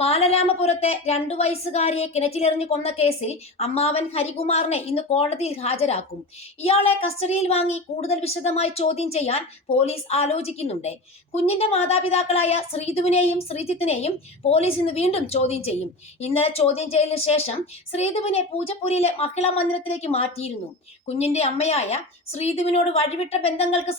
ബാലരാമപുരത്തെ 2 വയസ്സുകാരിയെ കിണറ്റിലെറിഞ്ഞു കൊന്ന കേസിൽ അമ്മാവൻ ഹരികുമാറിനെ ഇന്ന് കോടതിയിൽ ഹാജരാക്കും. ഇയാളെ കസ്റ്റഡിയിൽ വാങ്ങി കൂടുതൽ വിശദമായി ചോദ്യം ചെയ്യാൻ പോലീസ് ആലോചിക്കുന്നുണ്ട്. കുഞ്ഞിന്റെ മാതാപിതാക്കളായ ശ്രീധുവിനെയും ശ്രീജിത്തിനെയും പോലീസ് ഇന്ന് വീണ്ടും ചോദ്യം ചെയ്യും. ഇന്നലെ ചോദ്യം ചെയ്യലിന് ശേഷം ശ്രീധുവിനെ പൂജപ്പുരയിലെ മഹിളാ മന്ദിരത്തിലേക്ക് മാറ്റിയിരുന്നു. കുഞ്ഞിന്റെ അമ്മയായ ശ്രീധുവിനോട് വഴിവിട്ട ബന്ധങ്ങൾക്ക്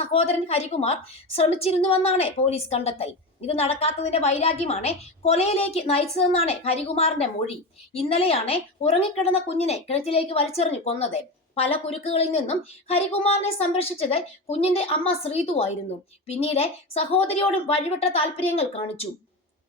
സഹോദരൻ ഹരികുമാർ ശ്രമിച്ചിരുന്നുവെന്നാണ് പോലീസ് കണ്ടെത്തൽ. ഇത് നടക്കാത്തതിന്റെ വൈരാഗ്യമാണ് കൊലയിലേക്ക് നയിച്ചതെന്നാണ് ഹരികുമാറിന്റെ മൊഴി. ഇന്നലെയാണ് ഉറങ്ങിക്കിടന്ന കുഞ്ഞിനെ കിണറ്റിലേക്ക് വലിച്ചെറിഞ്ഞു കൊന്നത്. പല കുരുക്കുകളിൽ നിന്നും ഹരികുമാറിനെ സംരക്ഷിച്ചത് കുഞ്ഞിന്റെ അമ്മ ശ്രീധുവായിരുന്നു. പിന്നീട് സഹോദരിയോടും വഴിവിട്ട താല്പര്യങ്ങൾ കാണിച്ചു.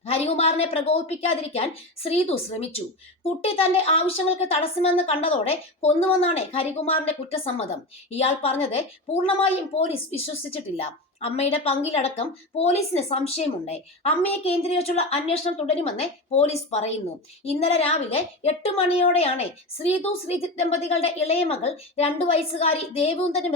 ഹരികുമാറിനെ പ്രകോപിപ്പിക്കാതിരിക്കാൻ ശ്രീധു ശ്രമിച്ചു. കുട്ടി തന്റെ ആവശ്യങ്ങൾക്ക് തടസ്സമെന്ന് കണ്ടതോടെ കൊന്നുവെന്നാണ് ഹരികുമാറിന്റെ കുറ്റസമ്മതം. ഇയാൾ പറഞ്ഞത് പൂർണ്ണമായും പോലീസ് വിശ്വസിച്ചിട്ടില്ല. അമ്മയുടെ പങ്കിലടക്കം പോലീസിന് സംശയമുണ്ട്. അമ്മയെ കേന്ദ്രീകരിച്ചുള്ള അന്വേഷണം തുടരുമെന്ന് പോലീസ് പറയുന്നു. ഇന്നലെ രാവിലെ 8 മണിയോടെയാണ് ശ്രീധു ശ്രീജിത്ത് ദമ്പതികളുടെ ഇളയ മകൾ 2 വയസ്സുകാരി ദേവുന്തന്റെ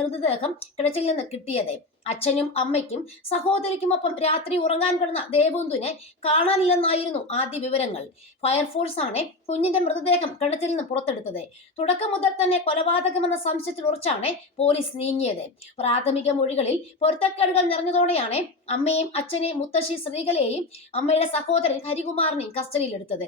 മൃതദേഹം കിണറ്റിൽ നിന്ന് കിട്ടിയത്. അച്ഛനും അമ്മയ്ക്കും സഹോദരിക്കുമൊപ്പം രാത്രി ഉറങ്ങാൻ കിടന്ന ദേവുന്തുനെ കാണാനില്ലെന്നായിരുന്നു ആദ്യ വിവരങ്ങൾ. ഫയർഫോഴ്സ് ആണ് കുഞ്ഞിന്റെ മൃതദേഹം കിണറ്റിൽ നിന്ന് പുറത്തെടുത്തത്. തുടക്കം മുതൽ തന്നെ കൊലപാതകമെന്ന സംശയത്തിൽ ഉറച്ചാണ് പോലീസ് നീങ്ങിയത്. പ്രാഥമിക മൊഴികളിൽ പൊരുത്തക്കേടുകൾ നിറഞ്ഞതോടെയാണ് അമ്മയെയും അച്ഛനെയും മുത്തശ്ശി ശ്രീകലയെയും അമ്മയുടെ സഹോദരൻ ഹരികുമാറിനെയും കസ്റ്റഡിയിലെടുത്തത്.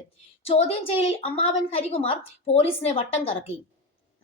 ചോദ്യം ചെയ്യലിൽ അമ്മാവൻ ഹരികുമാർ പോലീസിനെ വട്ടം കറക്കി.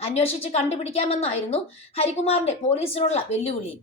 അന്വേഷിച്ച് കണ്ടുപിടിക്കാമെന്നായിരുന്നു ഹരികുമാറിന്റെ പോലീസിനുള്ള വെല്ലുവിളി.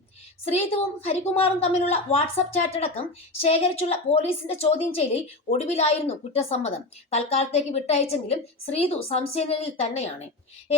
ശ്രീധുവും ഹരികുമാറും തമ്മിലുള്ള വാട്സപ്പ് ചാറ്റടക്കം ശേഖരിച്ചുള്ള പോലീസിന്റെ ചോദ്യം ചെയ്യലിൽ ഒടുവിലായിരുന്നു കുറ്റസമ്മതം. തൽക്കാലത്തേക്ക് വിട്ടയച്ചെങ്കിലും ശ്രീധു സംശയനിലയിൽ തന്നെയാണ്.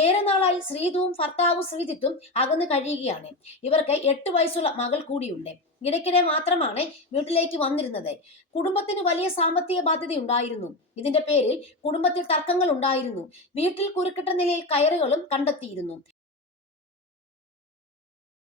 ഏറെ നാളായി ശ്രീധുവും ഭർത്താവും ശ്രീജിത്തും അകന്നു കഴിയുകയാണ്. ഇവർക്ക് 8 വയസ്സുള്ള മകൾ കൂടിയുണ്ട്. ഇടയ്ക്കിടെ മാത്രമാണ് വീട്ടിലേക്ക് വന്നിരുന്നത്. കുടുംബത്തിന് വലിയ സാമ്പത്തിക ബാധ്യതയുണ്ടായിരുന്നു. ഇതിന്റെ പേരിൽ കുടുംബത്തിൽ തർക്കങ്ങൾ ഉണ്ടായിരുന്നു. വീട്ടിൽ കുരുക്കിട്ട നിലയിൽ കയറുകളും കണ്ടെത്തിയിരുന്നു.